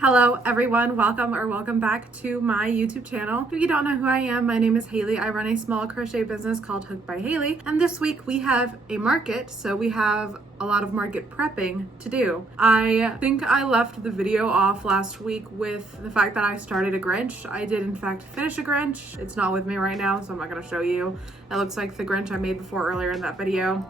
Hello everyone, welcome back to my YouTube channel. If you don't know who I am, my name is Haley. I run a small crochet business called Hook by Haley, and this week we have a market, so we have a lot of market prepping to do. I think I left the video off last week with the fact that I started a Grinch. I did in fact finish a Grinch. It's not with me right now, so I'm not going to show you. It looks like the Grinch I made before earlier in that video.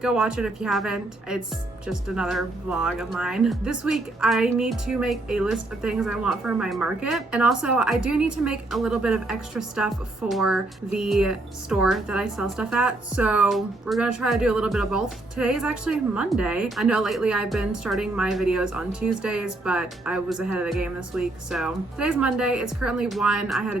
Go watch it if you haven't. It's just another vlog of mine. This week I need to make a list of things I want for my market, and also I do need to make a little bit of extra stuff for the store that I sell stuff at, so we're going to try to do a little bit of both. Today is actually Monday. I know lately I've been starting my videos on Tuesdays, but I was ahead of the game this week. So today's Monday. It's currently 1. I had a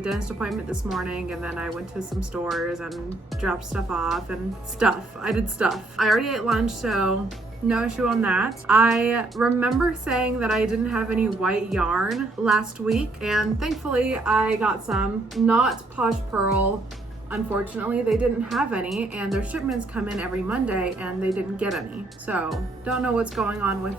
dentist appointment this morning, and then I went to some stores and dropped stuff off and stuff. I did stuff. I already ate lunch, so no issue on that. I remember saying that I didn't have any white yarn last week, and thankfully I got some. Not Posh Pearl. Unfortunately, they didn't have any, and their shipments come in every Monday and they didn't get any. So don't know what's going on with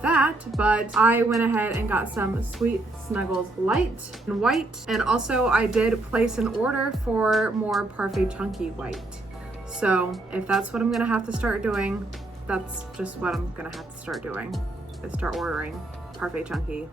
that, but I went ahead and got some Sweet Snuggles Light and White. And also I did place an order for more Parfait Chunky White. So if that's what I'm gonna have to start doing, that's just what I'm gonna have to start doing, is start ordering Parfait Chunky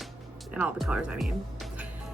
in all the colors I need.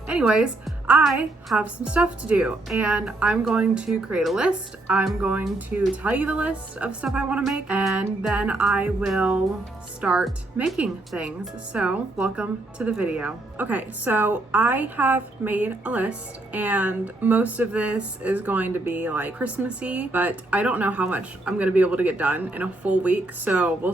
Anyways, I have some stuff to do, and I'm going to create a list. I'm going to tell you the list of stuff I want to make, and then I will start making things. So welcome to the video. Okay, so I have made a list, and most of this is going to be like Christmassy, but I don't know how much I'm going to be able to get done in a full week, so we'll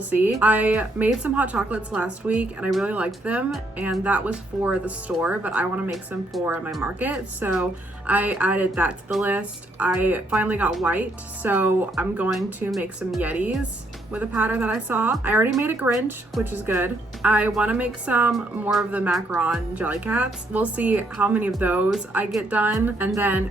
see. I made some hot chocolates last week and I really liked them, and that was for the store, but I want to make some for my market, so I added that to the list. I finally got white, so I'm going to make some Yetis with a pattern that I saw. I already made a Grinch, which is good. I want to make some more of the Macaron jelly cats. We'll see how many of those I get done. And then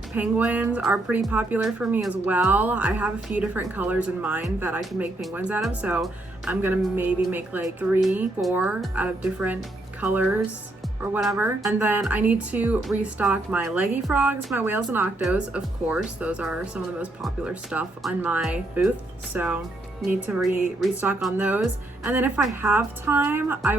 penguins are pretty popular for me as well. I have a few different colors in mind that I can make penguins out of, so I'm gonna maybe make like 3, 4 out of different colors or whatever. And then I need to restock my leggy frogs, my whales and octos, of course. Those are some of the most popular stuff on my booth, so need to restock on those. And then if I have time, I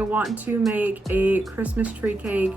want to make a Christmas tree cake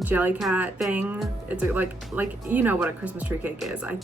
jelly cat thing. It's like you know what a Christmas tree cake is. I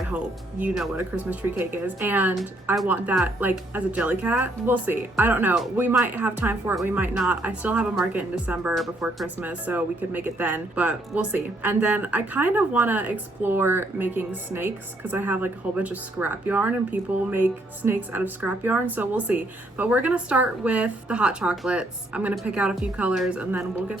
hope you know what a Christmas tree cake is, and I want that like as a jelly cat. We'll see. I don't know. We might have time for it, we might not. I still have a market in December before Christmas, so we could make it then, but we'll see. And then I kind of want to explore making snakes, because I have like a whole bunch of scrap yarn and people make snakes out of scrap yarn, so we'll see. But we're gonna start with the hot chocolates. I'm gonna pick out a few colors and then we'll get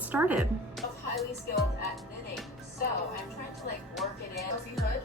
started. Highly skilled at knitting, so I'm trying to like work it in. If you could,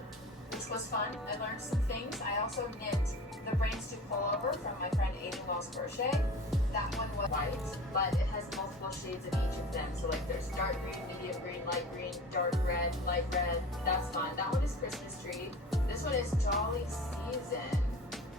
this was fun. I learned some things. I also knit the brains to pullover from my friend CelestialCB. That one was white, but it has multiple shades of each of them. So like there's dark green, medium green, light green, dark red, light red. That's fun. That one is Christmas tree. This one is Jolly Season,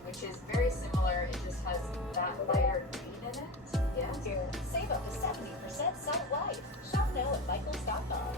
which is very similar. It just has that lighter green in it. Yeah. Here, save up to 70% summer life. Shop now at Michaels.com.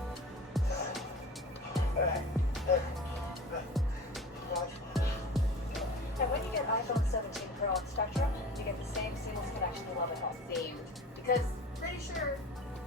And when you get iPhone 17 Pro on Spectrum, you get the same seamless connection to Love at Home. Themed, because pretty sure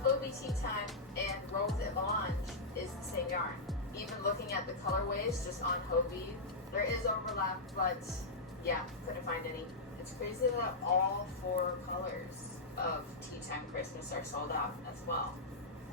OBT Time and Rose and Melange is the same yarn. Even looking at the colorways just on Hobie, there is overlap, but yeah, couldn't find any. It's crazy that all 4 colors of Tea Time Christmas are sold out as well.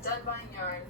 Done buying yarn.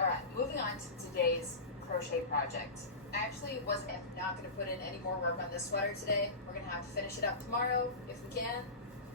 Alright, moving on to today's crochet project. I actually was not going to put in any more work on this sweater today. We're going to have to finish it up tomorrow if we can.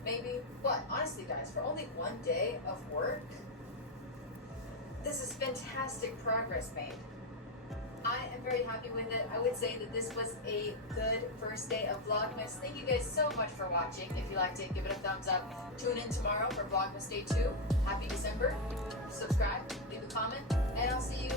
Maybe. But honestly guys, for only 1 day of work, this is fantastic progress made. I am very happy with it. I would say that this was a good first day of Vlogmas. Thank you guys so much for watching. If you liked it, give it a thumbs up. Tune in tomorrow for Vlogmas Day 2. Happy December. Subscribe, leave a comment, and I'll see you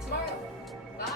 tomorrow. Bye.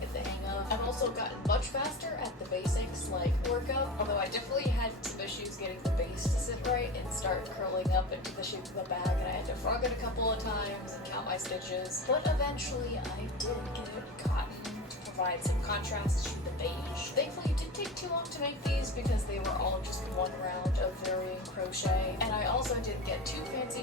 Get the hang of. I've also gotten much faster at the basics like workout, although I definitely had some issues getting the base to sit right and start curling up into the shape of the bag, and I had to frog it a couple of times my stitches, but eventually I did get cotton to provide some contrast to the beige. Thankfully it didn't take too long to make these because they were all just one round of varying crochet, and I also didn't get too fancy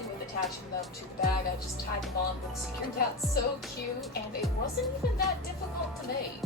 with attaching them to the bag. I just tied them on with sequin. Turned out so cute, and it wasn't even that difficult to make.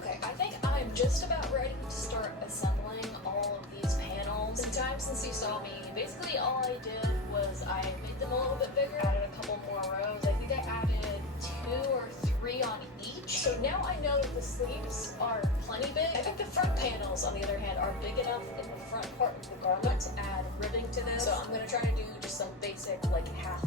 Okay, I think I'm just about ready to start assembling all of these panels. In time since you saw me, basically all I did was I made them a little bit bigger, added a couple more rows. I think I added 2 or 3 on each. So now I know that the sleeves are plenty big. I think the front panels, on the other hand, are big enough in the front part of the garment to add ribbing to this. So I'm going to try to do just some basic like half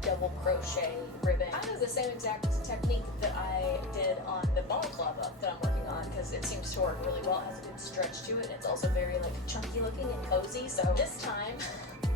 double crochet ribbing. I use the same exact technique that I did on the balaclava that I'm working on because it seems to work really well. It has a good stretch to it, and it's also very like chunky looking and cozy. So this time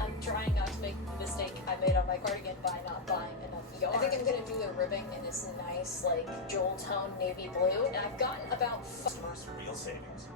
I'm trying not to make the mistake I made on my cardigan by not buying enough yarn. I think I'm going to do the ribbing in this nice like jewel tone navy blue, and I've gotten about Customers real savings.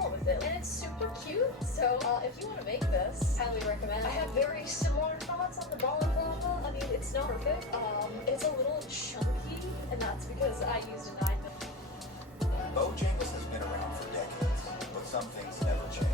problem with it, and it's super cute. So if you want to make this, highly recommend. I have very similar thoughts on the balaclava. I mean, it's not perfect. It's a little chunky, and that's because I used a 9mm. Bojangles has been around for decades, but some things never change.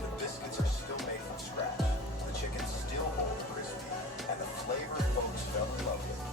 The biscuits are still made from scratch, the chicken's still old crispy, and the flavor folks fell in love with.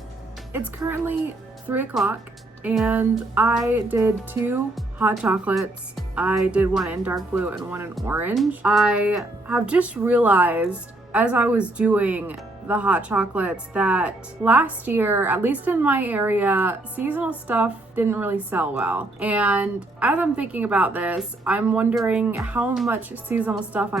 It's currently 3 o'clock and I did 2 hot chocolates. I did one in dark blue and one in orange. I have just realized as I was doing the hot chocolates that last year, at least in my area, seasonal stuff didn't really sell well. And as I'm thinking about this, I'm wondering how much seasonal stuff I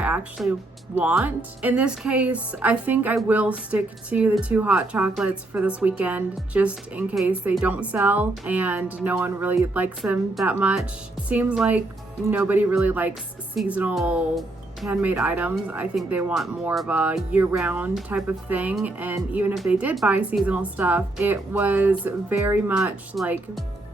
actually want. In this case, I think I will stick to the 2 hot chocolates for this weekend, just in case they don't sell and no one really likes them that much. Seems like nobody really likes seasonal handmade items. I think they want more of a year-round type of thing, and even if they did buy seasonal stuff, it was very much like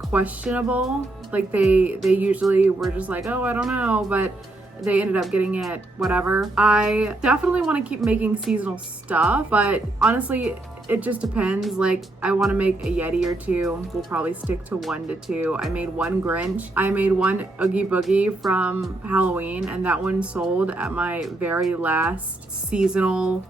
questionable. Like they usually were just like, oh, I don't know, but they ended up getting it, whatever. I definitely want to keep making seasonal stuff, but honestly, it just depends. Like, I want to make a Yeti or 2. We'll probably stick to 1 to 2. I made 1 Grinch. I made 1 Oogie Boogie from Halloween, and that one sold at my very last seasonal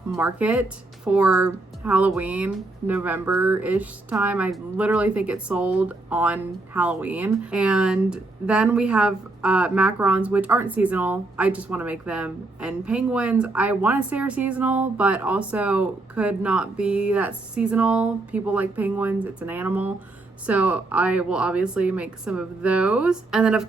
market for Halloween, November-ish time. I literally think it sold on Halloween. And then we have macarons, which aren't seasonal. I just want to make them. And penguins, I want to say are seasonal, but also could not be that seasonal. People like penguins, it's an animal. So I will obviously make some of those. And then of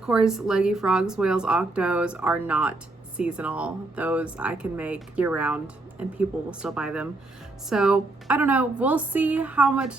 course, leggy frogs, whales, octos are not seasonal. Those I can make year round and people will still buy them. So I don't know, we'll see how much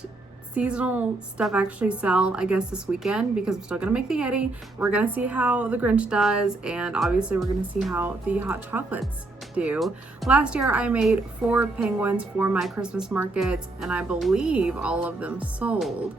seasonal stuff actually sell, I guess, this weekend, because I'm still gonna make the Yeti. We're gonna see how the Grinch does, and obviously we're gonna see how the hot chocolates do. Last year I made 4 penguins for my Christmas markets, and I believe all of them sold.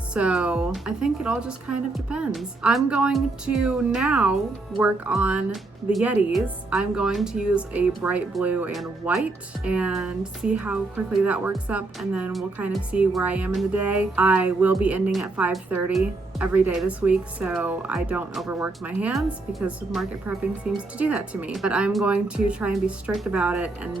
So I think it all just kind of depends. I'm going to now work on the Yetis. I'm going to use a bright blue and white and see how quickly that works up, and then we'll kind of see where I am in the day. I will be ending at 5:30 every day this week, so I don't overwork my hands, because market prepping seems to do that to me. But I'm going to try and be strict about it and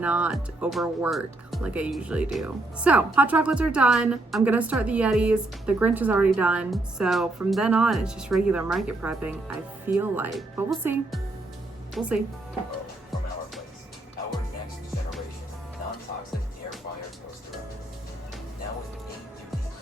not overwork like I usually do. So hot chocolates are done. I'm gonna start the Yetis. The Grinch is already done. So from then on, it's just regular market prepping, I feel like. But we'll see. We'll see. From our place, our next generation non-toxic air fryer toaster oven. Now with 8 unique.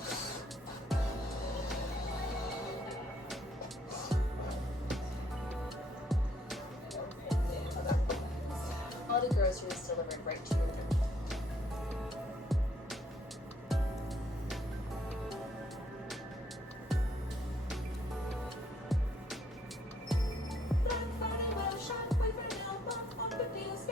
quality groceries delivered right to your door.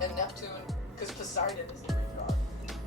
And Neptune, because Poseidon is the Greek god.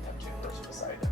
Neptune versus Poseidon.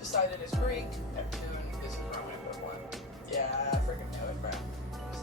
Poseidon is Greek, Neptune is a Roman equivalent. Yeah, I freaking knew it, bro.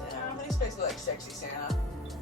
Yeah, but he's basically like sexy Santa.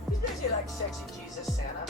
He's basically like sexy Jesus Santa.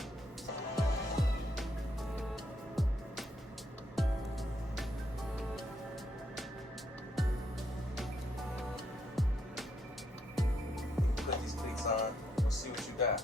Put these cleats on, we'll see what you got.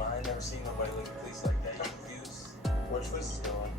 I ain't never seen nobody look at cleats like that. You confused? Where twist is going?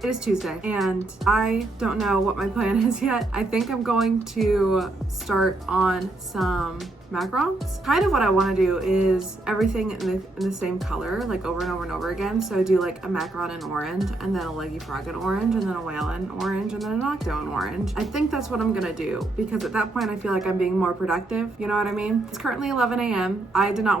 It is Tuesday and I don't know what my plan is yet. I think I'm going to start on some macarons. Kind of what I want to do is everything in the same color, like over and over and over again. So I do like a macaron in orange, and then a leggy frog in orange, and then a whale in orange, and then an octo in orange. I think that's what I'm gonna do, because at that point I feel like I'm being more productive. You know what I mean? It's currently 11 a.m. I did not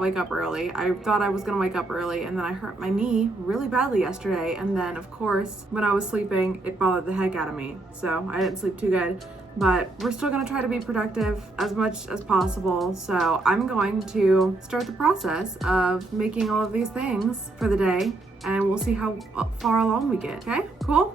wake up early. I thought I was gonna wake up early, and then I hurt my knee really badly yesterday. And then of course, when I was sleeping, it bothered the heck out of me. So I didn't sleep too good. But we're still gonna try to be productive as much as possible. So I'm going to start the process of making all of these things for the day, and we'll see how far along we get. Okay, cool?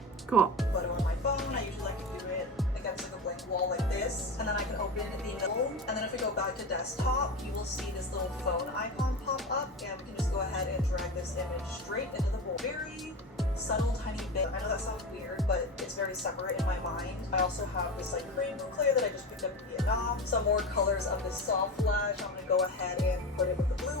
Cool. Put it on my phone. I usually like to do it against like a blank wall like this, and then I can open the middle, and then if we go back to desktop, you will see this little phone icon pop up, and we can just go ahead and drag this image straight into the bowl. Very subtle tiny bit. I know that sounds weird, but it's very separate in my mind. I also have this like cream boucle that I just picked up in Vietnam. Some more colors of this soft flash. I'm gonna go ahead and put it with the blue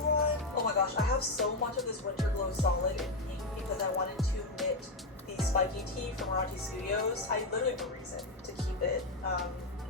one. Oh my gosh, I have so much of this Winter Glow Solid in pink because I wanted to knit the spiky tee from Rati Studios. I literally have a reason to keep it.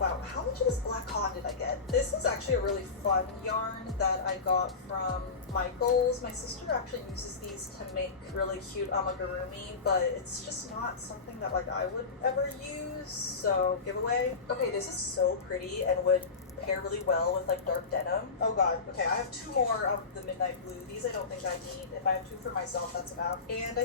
Wow, how much of this black cotton did I get? This is actually a really fun yarn that I got from Michael's. My sister actually uses these to make really cute amigurumi, but it's just not something that like I would ever use, so giveaway. Okay, this is so pretty and would pair really well with like dark denim. Oh god, okay, I have two more of the midnight blue. These I don't think I need. If I have two for myself, that's enough. And I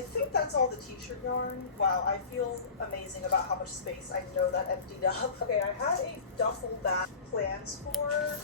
think that's all the t-shirt yarn. Wow, I feel amazing about how much space I know that emptied up. Okay, I had a duffel bag plans for.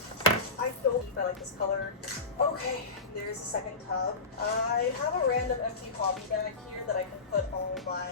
I don't like this color. Okay, there's a second tub. I have a random empty hobby bag here that I can put all my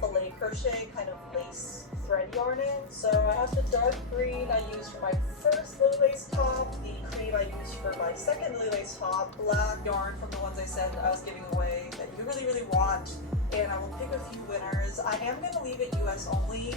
fillet crochet kind of lace thread yarn in. So I have the dark green I used for my first Lily Lace top, the cream I used for my second Lily Lace top, black yarn from the ones I said I was giving away that you really, really want, and I will pick a few winners. I am going to leave it US only,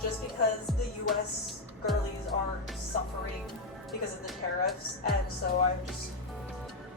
just because the US girlies are suffering because of the tariffs, and so I just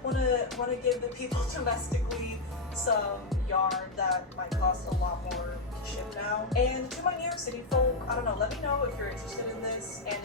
want to give the people domestically some yarn that might cost a lot more to ship now. And to my New York City folk, I don't know, let me know if you're interested in this. And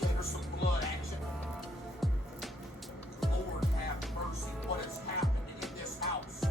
give her some blood action. Lord have mercy, what is happening in this house?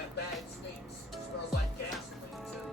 that bag stinks. It smells like gasoline too.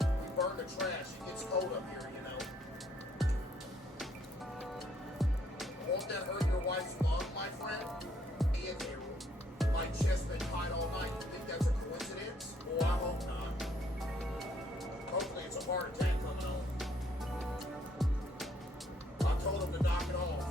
We burn the trash. It gets cold up here, you know. Won't that hurt your wife's lung, my friend? Ian here. My chest been tight all night. You think that's a coincidence? Oh, I hope not. Hopefully it's a heart attack coming on. I told him to knock it off.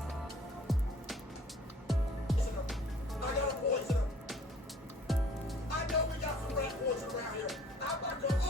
I gotta poison him. I know we got some rat poison around here. I'm about to. Oh!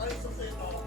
I need some fentanyl.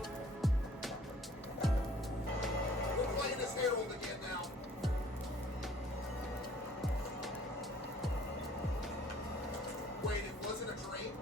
We're playing this Herald again now. Wait, it wasn't a dream?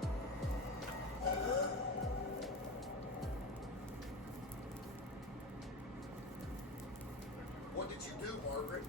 What did you do, Margaret?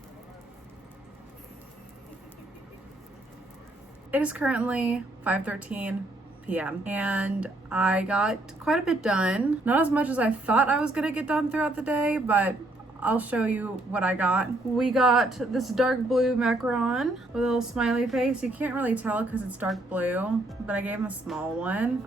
It is currently 5:13 p.m. and I got quite a bit done. Not as much as I thought I was gonna get done throughout the day, but I'll show you what I got. We got this dark blue macaron with a little smiley face. You can't really tell because it's dark blue, but I gave him a small one.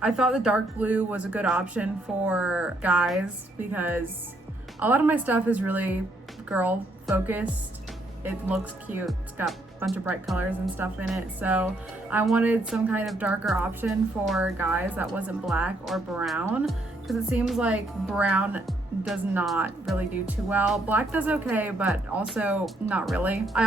I thought the dark blue was a good option for guys because a lot of my stuff is really girl focused. It looks cute. It's got a bunch of bright colors and stuff in it. So I wanted some kind of darker option for guys that wasn't black or brown, because it seems like brown does not really do too well. Black does okay, but also not really. I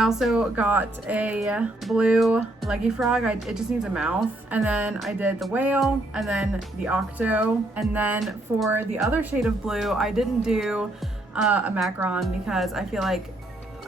also got a blue leggy frog. It just needs a mouth. And then I did the whale and then the octo. And then for the other shade of blue, I didn't do a macaron because I feel like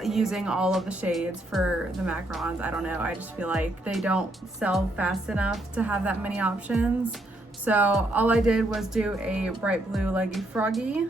using all of the shades for the macarons, I don't know, I just feel like they don't sell fast enough to have that many options. So all I did was do a bright blue leggy froggy.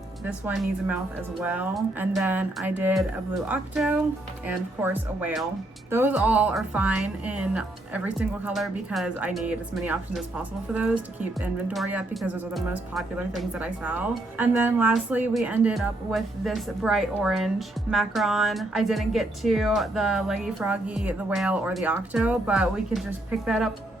This one needs a mouth as well. And then I did a blue octo and of course a whale. Those all are fine in every single color because I need as many options as possible for those to keep inventory up, because those are the most popular things that I sell. And then lastly, we ended up with this bright orange macaron. I didn't get to the leggy froggy, the whale, or the octo, but we could just pick that up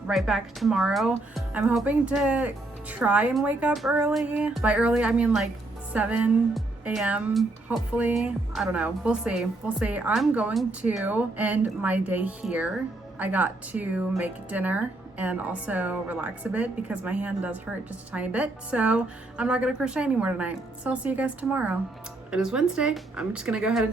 right back tomorrow. I'm hoping to try and wake up early. By early, I mean like 7 a.m. hopefully. I don't know. We'll see. We'll see. I'm going to end my day here. I got to make dinner and also relax a bit because my hand does hurt just a tiny bit. So I'm not going to crochet anymore tonight. So I'll see you guys tomorrow. It is Wednesday. I'm just going to go ahead and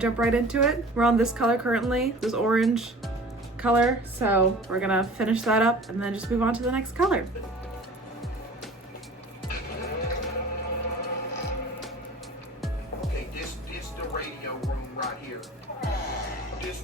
jump right into it. We're on this color currently, this orange color. So we're going to finish that up and then just move on to the next color.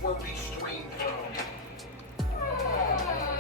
Where we stream from.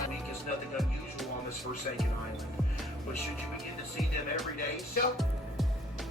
Week is nothing unusual on this forsaken island, but should you begin to see them every day, so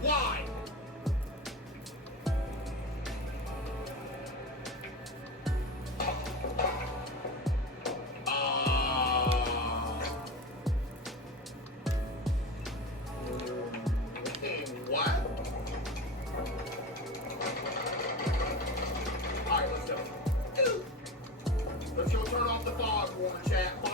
why?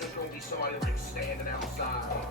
There's gonna be somebody like standing outside.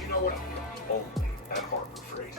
You know what? Only at Harbor Freight.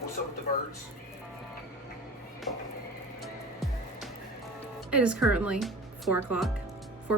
What's up with the birds? It is currently 4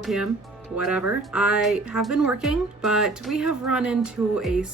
p.m. whatever. I have been working, but we have run into a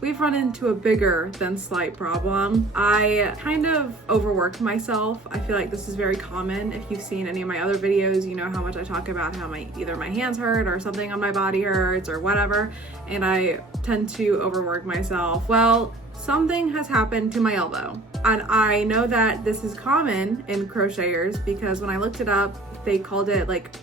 we've run into a bigger than slight problem. I kind of overworked myself. I feel like this is very common. If you've seen any of my other videos, you know how much I talk about how either my hands hurt or something on my body hurts or whatever, and I tend to overwork myself. Well, something has happened to my elbow. And I know that this is common in crocheters because when I looked it up, they called it like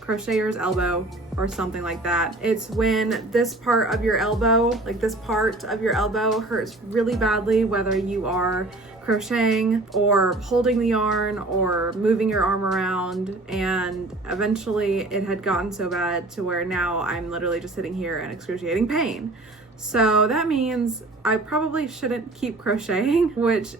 crocheter's elbow or something like that. It's when this part of your elbow, like this part of your elbow hurts really badly, whether you are crocheting or holding the yarn or moving your arm around, and eventually it had gotten so bad to where now I'm literally just sitting here in excruciating pain. So that means I probably shouldn't keep crocheting, which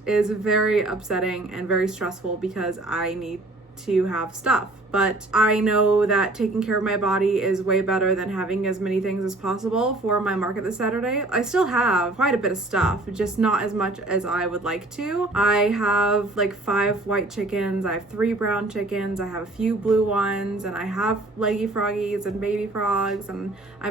is very upsetting and very stressful because I need to have stuff. But I know that taking care of my body is way better than having as many things as possible for my market this Saturday. I still have quite a bit of stuff, just not as much as I would like to. I have like 5 white chickens, I have 3 brown chickens, I have a few blue ones, and I have leggy froggies and baby frogs, and I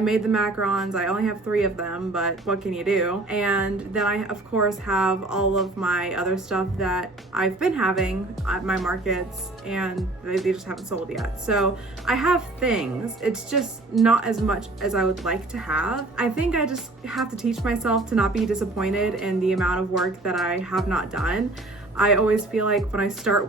made the macarons. I only have 3 of them, but what can you do? And then I of course have all of my other stuff that I've been having at my markets, and they just haven't sold yet. So I have things, it's just not as much as I would like to have. I think I just have to teach myself to not be disappointed in the amount of work that I have not done. I always feel like when I start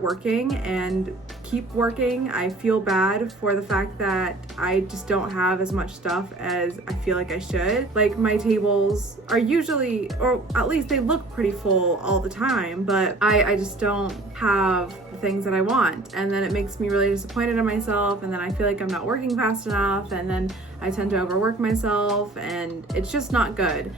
working and keep working, I feel bad for the fact that I just don't have as much stuff as I feel like I should. Like my tables are usually, or at least they look pretty full all the time, but I just don't have the things that I want. And then it makes me really disappointed in myself, and then I feel like I'm not working fast enough, and then I tend to overwork myself, and it's just not good.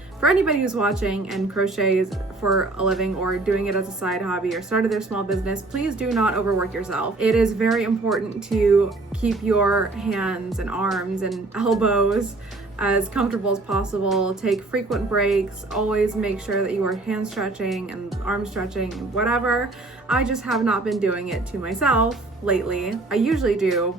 For anybody who's watching and crochets for a living or doing it as a side hobby or started their small business, please do not overwork yourself. It is very important to keep your hands and arms and elbows as comfortable as possible. Take frequent breaks, always make sure that you are hand stretching and arm stretching and whatever. I just have not been doing it to myself lately. I usually do,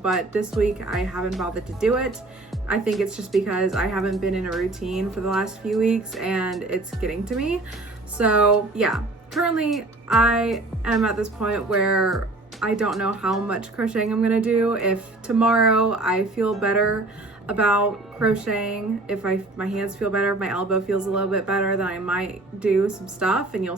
but this week I haven't bothered to do it. I think it's just because I haven't been in a routine for the last few weeks and it's getting to me. So yeah, currently I am at this point where I don't know how much crocheting I'm gonna do. If tomorrow I feel better about crocheting, if my hands feel better, if my elbow feels a little bit better, then I might do some stuff, and you'll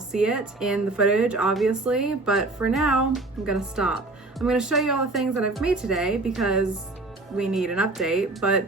see it in the footage obviously, but for now I'm gonna stop. I'm gonna show you all the things that I've made today because we need an update, but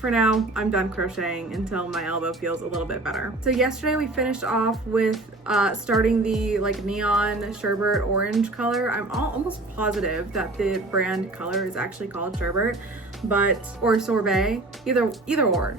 for now I'm done crocheting until my elbow feels a little bit better. So yesterday we finished off with starting the like neon sherbet orange color. I'm almost positive that the brand color is actually called sherbet, but or sorbet, either or.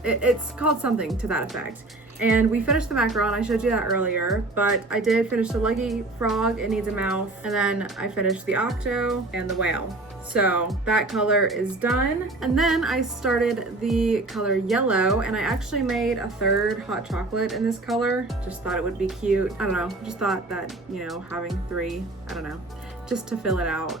It's called something to that effect. And we finished the macaron, I showed you that earlier, but I did finish the leggy frog, it needs a mouth, and then I finished the octo and the whale. So that color is done. And then I started the color yellow, and I actually made a 3rd hot chocolate in this color. Just thought it would be cute. I don't know, just thought that, you know, having 3, I don't know, just to fill it out.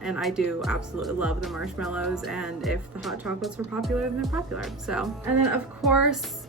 And I do absolutely love the marshmallows, and if the hot chocolates were popular, then they're popular. So, and then of course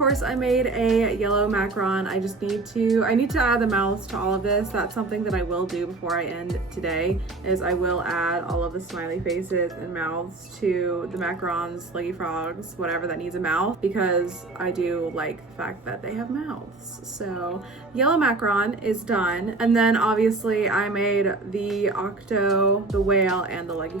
I made a yellow macaron. I need to add the mouths to all of this. That's something that I will do before I end today, is I will add all of the smiley faces and mouths to the macarons, leggy frogs, whatever that needs a mouth, because I do like the fact that they have mouths. So yellow macaron is done. And then obviously I made the octo, the whale, and the leggy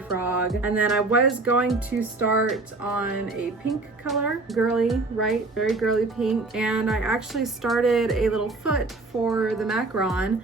frog. And then I was going to start on a pink color, girly, right? Very girly pink. And I actually started a little foot for the macaron,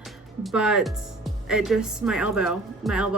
but it just, my elbow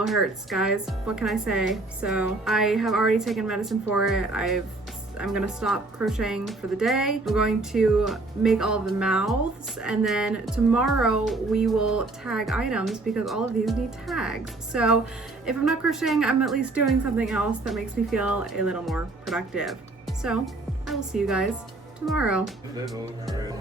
hurts, guys. What can I say? So I have already taken medicine for it. I'm gonna stop crocheting for the day. I'm going to make all of the mouths, and then tomorrow we will tag items because all of these need tags. So if I'm not crocheting, I'm at least doing something else that makes me feel a little more productive. So I will see you guys tomorrow. Little grin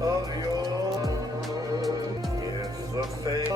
of yours is the face.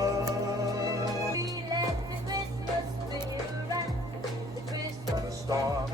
Storm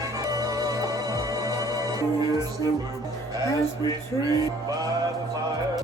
as we dream by the fire.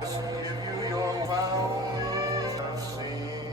Give you your wound scene.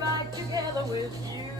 Right together with you.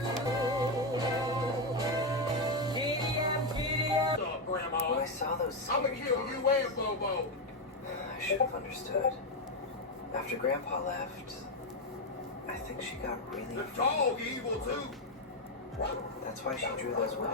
Stop, Grandma. When I saw those I'm gonna kill you and Bobo. I should have understood. After Grandpa left, I I think she got really. The dog evil too. What? That's why she drew those women.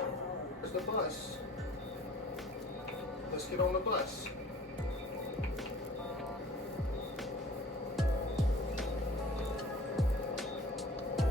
Where's the bus? Let's get on the bus.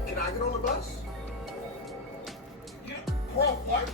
Can I get on the bus? Yeah. Bro, what?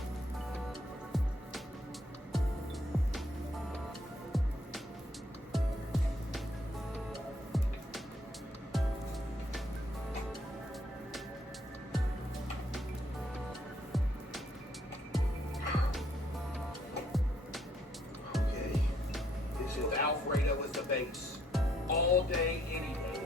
Alfredo is the base. All day, any day.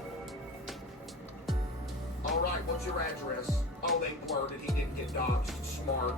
Alright, what's your address? Oh, they blurted. He didn't get dodged. Smart.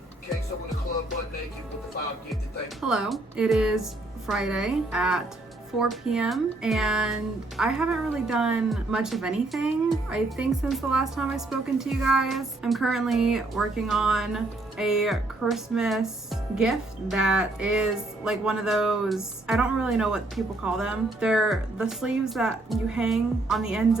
Okay, so when the club butt naked with the file gifted thing. Hello, it is Friday at 4 p.m. and I haven't really done much of anything, I think, since the last time I've spoken to you guys. I'm currently working on a Christmas gift that is like one of those, I don't really know what people call them. They're the sleeves that you hang on the ends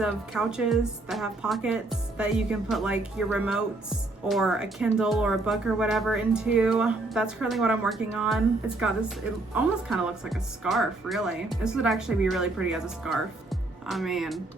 of couches that have pockets that you can put like your remotes or a Kindle or a book or whatever into. That's currently what I'm working on. It's got this, it almost kind of looks like a scarf, really. This would actually be really pretty as a scarf. I mean,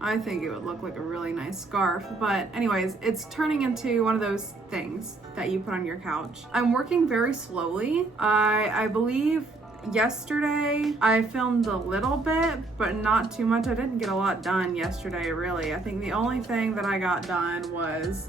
I think it would look like a really nice scarf, but anyways, it's turning into one of those things that you put on your couch. I'm working very slowly. I believe yesterday I filmed a little bit, but not too much. I didn't get a lot done yesterday, really. I think the only thing that I got done was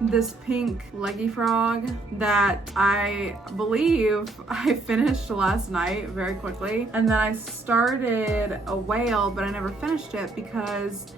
this pink leggy frog that I believe I finished last night very quickly. And then I started a whale, but I never finished it because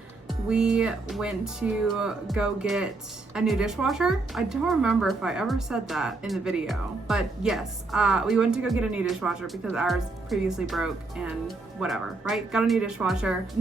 we went to go get a new dishwasher. I don't remember if I ever said that in the video, but yes, we went to go get a new dishwasher because ours previously broke and whatever, right? Got a new dishwasher's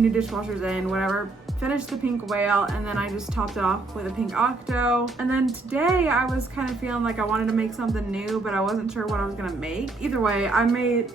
in, whatever. Finished the pink whale, and then I just topped it off with a pink Octo. And then today I was kind of feeling like I wanted to make something new, but I wasn't sure what I was gonna make. Either way, I made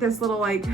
this little, like,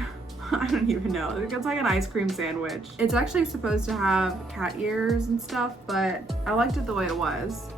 I don't even know. It's like an ice cream sandwich. It's actually supposed to have cat ears and stuff, but I liked it the way it was.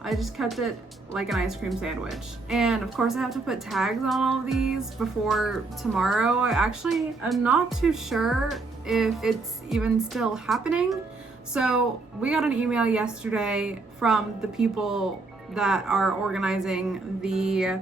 I just kept it like an ice cream sandwich. And of course I have to put tags on all of these before tomorrow. I actually am not too sure if it's even still happening. So we got an email yesterday from the people that are organizing the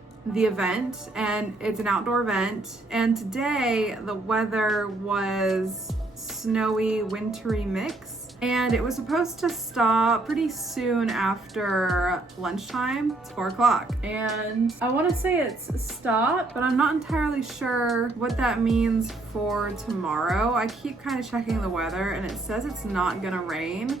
event, and it's an outdoor event. And today the weather was snowy, wintry mix. And it was supposed to stop pretty soon after lunchtime. It's 4 o'clock. And I want to say it's stopped, but I'm not entirely sure what that means for tomorrow. I keep kind of checking the weather and it says it's not gonna rain.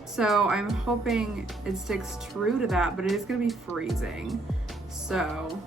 So I'm hoping it sticks true to that, but it is gonna be freezing. So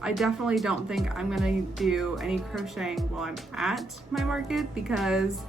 I definitely don't think I'm gonna do any crocheting while I'm at my market, because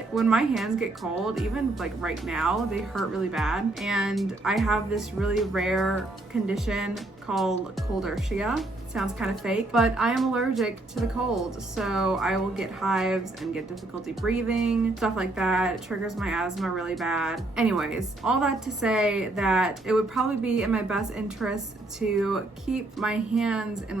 when my hands get cold, even like right now, they hurt really bad. And I have this really rare condition called coldurtia. Sounds kind of fake, but I am allergic to the cold, so I will get hives and get difficulty breathing, stuff like that. It triggers my asthma really bad. Anyways, all that to say that it would probably be in my best interest to keep my hands in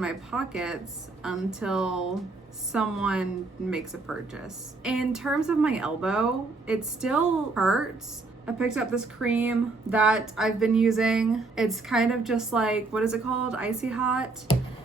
my pockets until someone makes a purchase. In terms of my elbow, it still hurts. I picked up this cream that I've been using. It's kind of just like, what is it called? Icy Hot.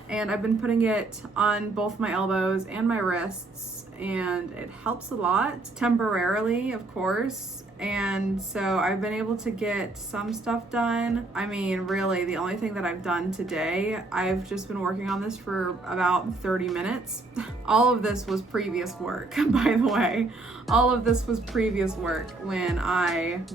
And I've been putting it on both my elbows and my wrists, and it helps a lot, temporarily, of course. And so I've been able to get some stuff done. I mean, really, the only thing that I've done today, I've just been working on this for about 30 minutes. All of this was previous work, by the way. All of this was previous work when I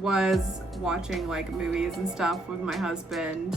was watching like movies and stuff with my husband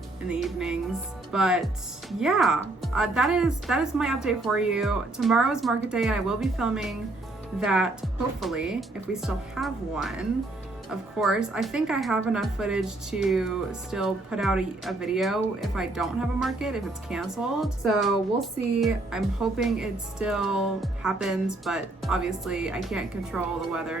in the evenings. But yeah, that is my update for you. Tomorrow is market day and I will be filming that, hopefully, if we still have one. of course. I think I have enough footage to still put out a video if I don't have a market, if it's canceled. So we'll see. I'm hoping it still happens, but obviously I can't control the weather,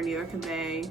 neither can they.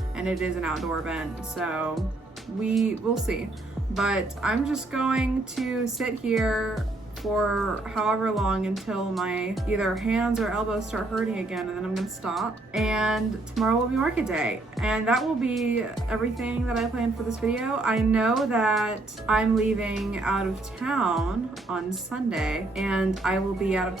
And it is an outdoor event, so we'll see. But I'm just going to sit here for however long until my either hands or elbows start hurting again, and then I'm gonna stop. And tomorrow will be market day, and that will be everything that I planned for this video. I know that I'm leaving out of town on Sunday, and I will be out of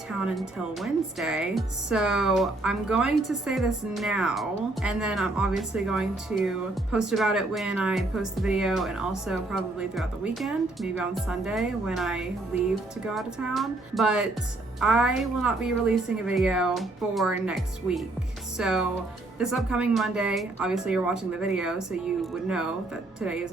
town until Wednesday. So I'm going to say this now, and then I'm obviously going to post about it when I post the video, and also probably throughout the weekend, maybe on Sunday when I leave to go out of town. But I will not be releasing a video for next week. So this upcoming Monday, obviously you're watching the video, so you would know that today is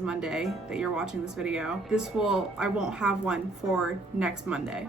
Monday that you're watching this video. I won't have one for next Monday.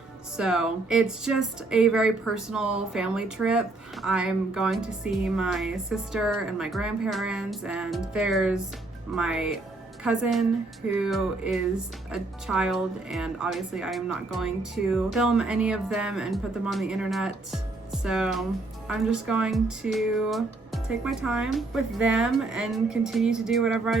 So it's just a very personal family trip. I'm going to see my sister and my grandparents, and there's my cousin who is a child, and obviously I am not going to film any of them and put them on the internet. So I'm just going to take my time with them and continue to do whatever I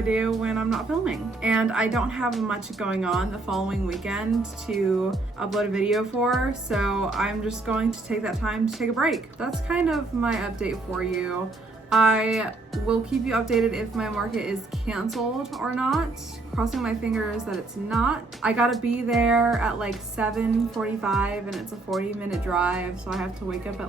do when I'm not filming. And I don't have much going on the following weekend to upload a video for, so I'm just going to take that time to take a break. That's kind of my update for you. I will keep you updated if my market is canceled or not. Crossing my fingers that it's not. I gotta be there at like 7:45, and it's a 40-minute drive, so I have to wake up at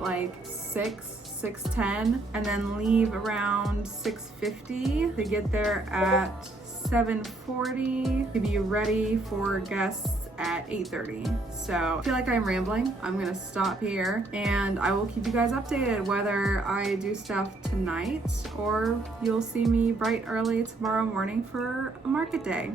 like 6:10, and then leave around 6:50 to get there at 7:40 to be ready for guests at 8:30. So I feel like I'm rambling. I'm gonna stop here, and I will keep you guys updated whether I do stuff tonight or you'll see me bright early tomorrow morning for a market day.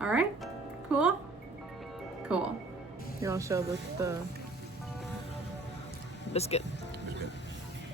All right, cool. Here, I'll show the biscuit.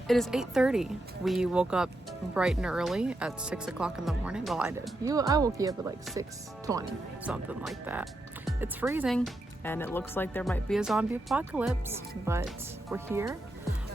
It is 8:30. We woke up bright and early at 6 o'clock in the morning. Well, I did. I woke you up at like 6:20, something like that. It's freezing, and it looks like there might be a zombie apocalypse, but we're here.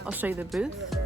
I'll show you the booth.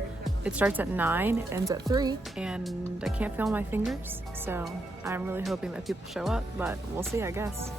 It starts at 9, ends at 3, and I can't feel my fingers, so I'm really hoping that people show up, but we'll see, I guess.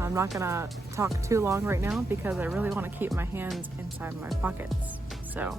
I'm not gonna talk too long right now because I really want to keep my hands inside my pockets, so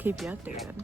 keep you updated.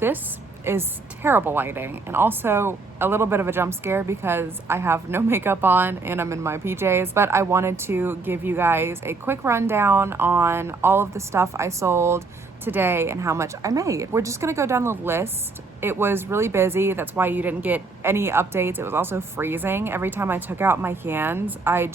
This is terrible lighting, and also a little bit of a jump scare because I have no makeup on and I'm in my PJs, but I wanted to give you guys a quick rundown on all of the stuff I sold today and how much I made. We're just gonna go down the list. It was really busy, that's why you didn't get any updates. It was also freezing. Every time I took out my hands, I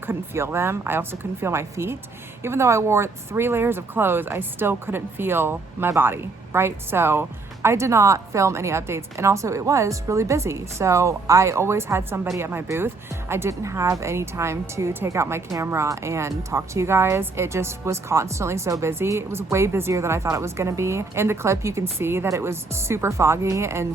couldn't feel them. I also couldn't feel my feet. Even though I wore 3 layers of clothes, I still couldn't feel my body, right? So I did not film any updates, and also it was really busy. So I always had somebody at my booth. I didn't have any time to take out my camera and talk to you guys. It just was constantly so busy. It was way busier than I thought it was gonna be. In the clip, you can see that it was super foggy and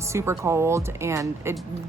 super cold and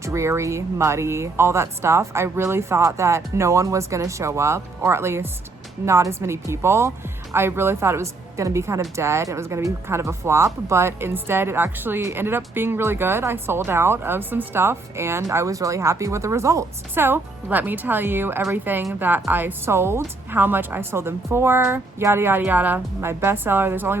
dreary, muddy, all that stuff. I really thought that no one was gonna show up, or at least not as many people. I really thought it was gonna be kind of dead. It was gonna be kind of a flop, but instead it actually ended up being really good. I sold out of some stuff and I was really happy with the results. So let me tell you everything that I sold, how much I sold them for, yada yada yada. My bestseller, there's only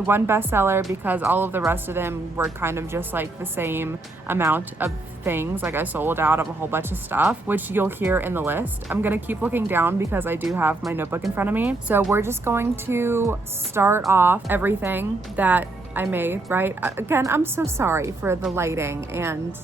one bestseller because all of the rest of them were kind of just like the same amount of things. Like I sold out of a whole bunch of stuff, which you'll hear in the list. I'm gonna keep looking down because I do have my notebook in front of me. So we're just going to start off everything that I made, right? Again, I'm so sorry for the lighting and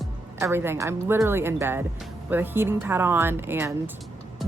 everything. I'm literally in bed with a heating pad on and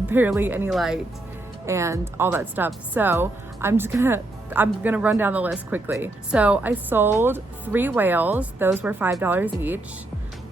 barely any light and all that stuff. So I'm gonna run down the list quickly. So I sold 3 whales, those were $5 each.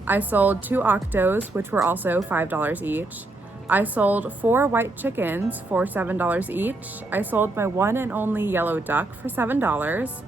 I sold 2 octos, which were also $5 each. I sold 4 white chickens for $7 each. I sold my one and only yellow duck for $7.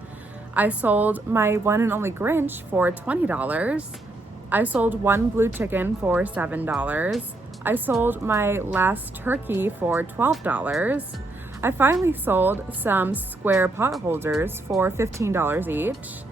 I sold my one and only Grinch for $20. I sold 1 blue chicken for $7. I sold my last turkey for $12. I finally sold some square pot holders for $15 each.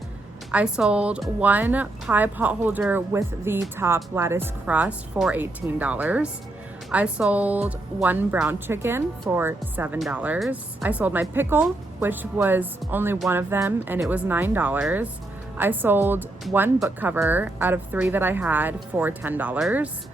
I sold 1 pie pot holder with the top lattice crust for $18. I sold 1 brown chicken for $7. I sold my pickle, which was only one of them, and it was $9. I sold 1 book cover out of 3 that I had for $10.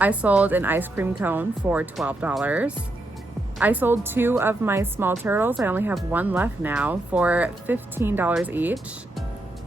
I sold an ice cream cone for $12. I sold 2 of my small turtles, I only have 1 left now, for $15 each.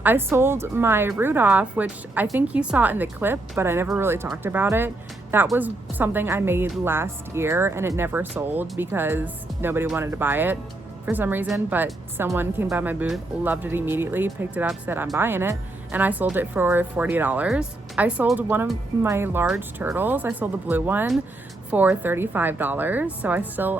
I sold my Rudolph, which I think you saw in the clip, but I never really talked about it. That was something I made last year and it never sold because nobody wanted to buy it for some reason, but someone came by my booth, loved it immediately, picked it up, said I'm buying it, and I sold it for $40. I sold one of my large turtles, I sold the blue one for $35, so I still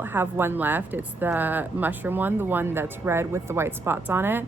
have 1 left. It's the mushroom one, the one that's red with the white spots on it.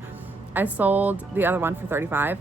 I sold the other one for $35.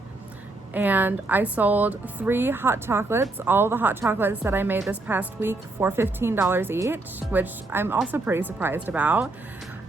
And I sold 3 hot chocolates, all the hot chocolates that I made this past week for $15 each, which I'm also pretty surprised about.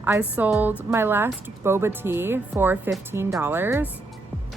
I sold my last boba tea for $15.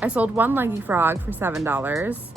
I sold 1 leggy frog for $7.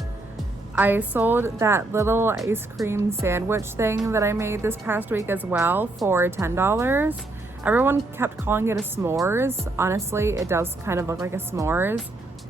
I sold that little ice cream sandwich thing that I made this past week as well for $10. Everyone kept calling it a s'mores. Honestly, it does kind of look like a s'mores,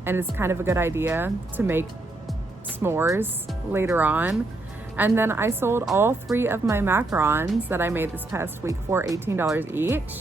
and it's kind of a good idea to make s'mores later on. And then I sold all 3 of my macarons that I made this past week for $18 each.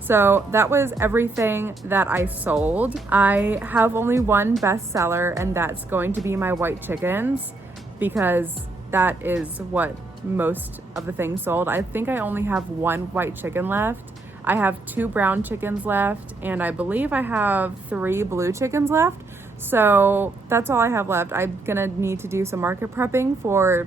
So that was everything that I sold. I have only 1 bestseller, and that's going to be my white chickens, because that is what most of the things sold. I think I only have 1 white chicken left. I have 2 brown chickens left, and I believe I have 3 blue chickens left. So that's all I have left. I'm gonna need to do some market prepping for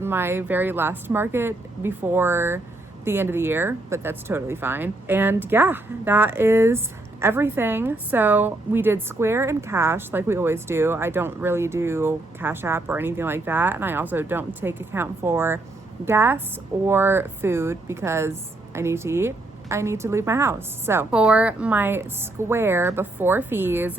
my very last market before the end of the year, but that's totally fine. And yeah, that is everything. So we did Square and Cash like we always do. I don't really do Cash App or anything like that, and I also don't take account for gas or food because I need to eat. I need to leave my house. So for my Square before fees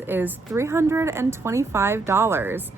is $325,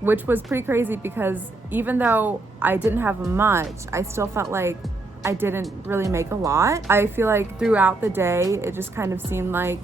which was pretty crazy because even though I didn't have much, I still felt like I didn't really make a lot. I feel like throughout the day, it just kind of seemed like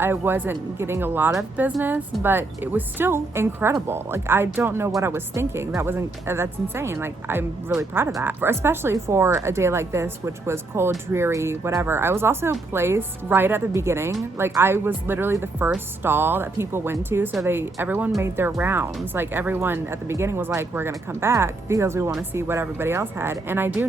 I wasn't getting a lot of business, but it was still incredible. Like, I don't know what I was thinking. That's insane. Like, I'm really proud of that, especially for a day like this, which was cold, dreary, whatever. I was also placed right at the beginning. Like, I was literally the first stall that people went to, so everyone made their rounds. Like, everyone at the beginning was like, we're gonna come back because we want to see what everybody else had. And I do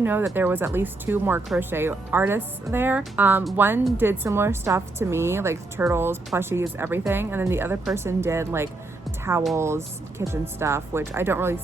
know that there was at least 2 more crochet artists there. One did similar stuff to me, like turtles, plushies, everything, and then the other person did like towels, kitchen stuff, which I don't really,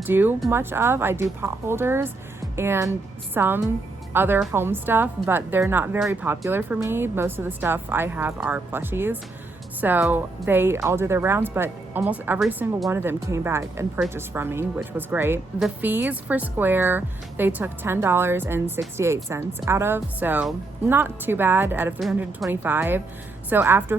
do much of. I do pot holders and some other home stuff, but they're not very popular for me. Most of the stuff I have are plushies. So they all did their rounds, but almost every single one of them came back and purchased from me, which was great. The fees for Square, they took $10.68 out of, so not too bad out of 325. So after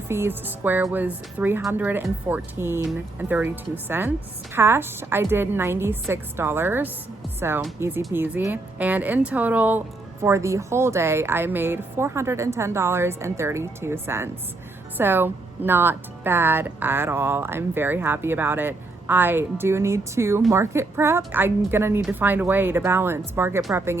fees, Square was $314.32. Cash, I did $96, so easy peasy. And in total, for the whole day, I made $410.32. So not bad at all. I'm very happy about it. I do need to market prep. I'm gonna need to find a way to balance market prepping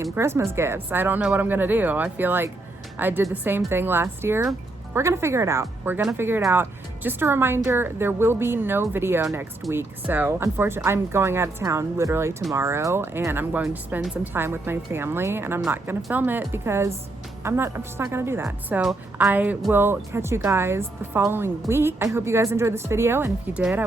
and Christmas gifts. I don't know what I'm gonna do. I feel like I did the same thing last year. We're gonna figure it out. We're gonna figure it out. just a reminder, there will be no video next week. So unfortunately, I'm going out of town literally tomorrow, and I'm going to spend some time with my family, and I'm not going to film it because I'm just not gonna do that. So I will catch you guys the following week. I hope you guys enjoyed this video, and if you did, I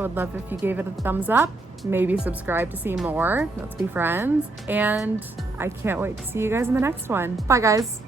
would love if you gave it a thumbs up, maybe subscribe to see more. Let's be friends, and I can't wait to see you guys in the next one. Bye guys.